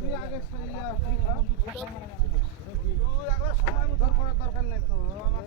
তুই আগে সময় মতো করার দরকার নেই তো আমার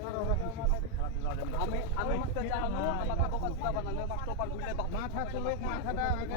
আমি মাছটা চালানো আমাকে বোকা বানালে মাছটা পার ঘুরলে মাথা চলো মাথাটা আগে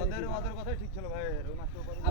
ওদের কথাই ঠিক ছিল ভাই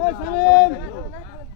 ওই সামিন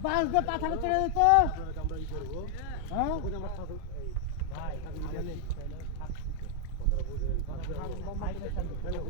বাস দে পাথাটা চড়ে দিত হ্যাঁ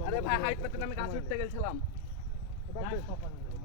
আরে ভাই হাইট পেতে আমি গাছ উঠতে গেছিলাম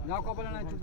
নাও কপালে নাই চুপ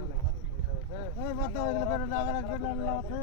এই বাদ দাও এগুলো বেরো না আগরা গেল না আছে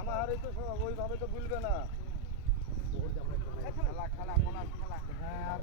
আমার এই তো ওইভাবে তো ভুলবে না হ্যাঁ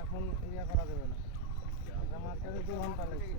এখন ইয়া করা যাবে না আমার কাছে 2 ঘন্টা লাগছে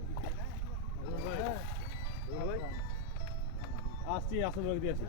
আসছি আসল লোক দিয়েছি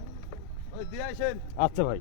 ওই দিয়ে আসেন আচ্ছা ভাই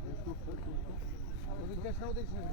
জিজ্ঞাসাও দেখছিস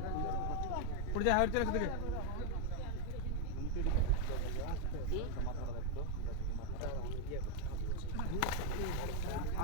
পড়ে যায় হাওড় চলে দিকে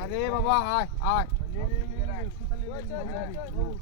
আরে বাবা আয় আয়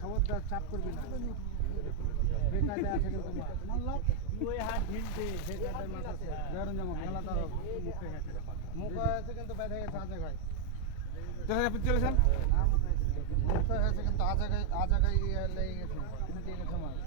খবরদার চাপ করবি না বেকায়দা আছে কিন্তু ওই হাত ঢিলতে বেকায়দা মাথা আছে গাড়ন জামা মেলা তার মুখ আছে কিন্তু বেঁধে গেছে আজে গায় চলে আপনি চলেছেন মুখ আছে কিন্তু আজে গায় লেগে গেছে মুটে গেছে মাছ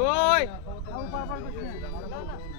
কই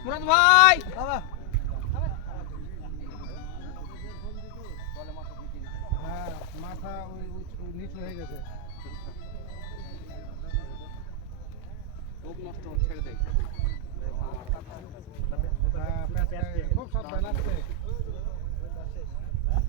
মুরাদ ভাই বাবা হ্যাঁ মাথা ওই নিচু হয়ে গেছে খুব নষ্ট ছেড়ে দেয় হ্যাঁ খুব সাবধান আছে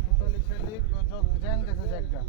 পুতলি ছেলে জ্যাং গেছে জায়গা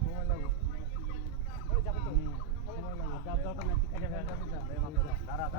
সময় লাগবে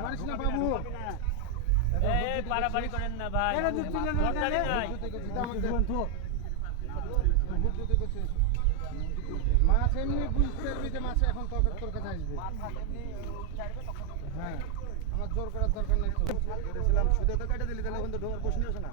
মারিস না বাবু পারাপারি করেন না ভাই দরকারই নাই মাছ এমনি বুঝতে পারবি যে মাছ এখন তোর কাছে আসবে হ্যাঁ আমার জোর করার দরকার নেই তো করেছিলাম সুদে তো কেটে দিলি তাহলে এখন তো ঢোকার প্রশ্ন আসে না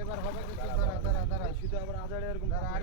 এবার হবে কিছু দাঁড়া শুধু আবার আজারে এরকম দাঁড়া আর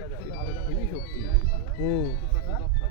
হেভি শক্তি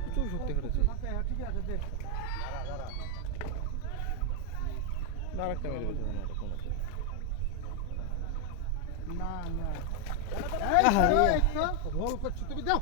প্রচুর শক্তি করেছে ঠিক আছে দেখ আরেকটা মেরে দিয়েছে মনে হয় কোনো না না এই তো রোল করছো তুমি দাও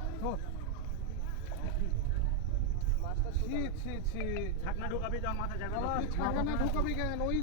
ছি ছি ছি ঢাকনা ঢুকাবি যখন মাথা যাবে তুই ছাগনা ঢুকাবি কেন ওই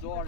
জ্বর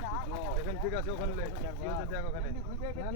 এখন ঠিক আছে ওখানে কি হচ্ছে দেখ ওখানে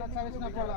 না চাইছ না পড়া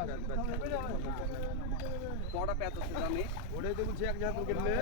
বড় পেট হচ্ছে জানি ওটাই তো বলছি 1000 করে কিনলে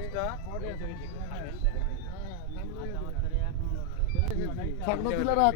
একটা ছাগনা তুলে রাখ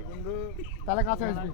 তাহলে কাছে আসবি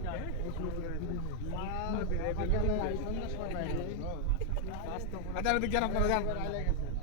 আচ্ছা ওদিকে যান আপনারা যান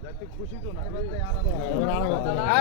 যাতে খুশি তো না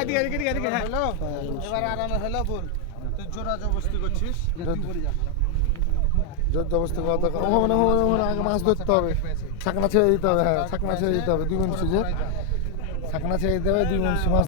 এদিকে হ্যাঁ হ্যালো এবার আরামে হ্যালো বল তুই জোরা জবস্তি করছিস জোর জবরদস্তি করা দরকার ওখানে আগে মাছ ধরতে হবে ছাকনা ছেড়ে দিতে হবে হ্যাঁ ছাকনা ছেড়ে দিতে হবে 2 মিনিট সুজে ছাকনা ছেড়ে দিতে হবে 2 মিনিট মাছ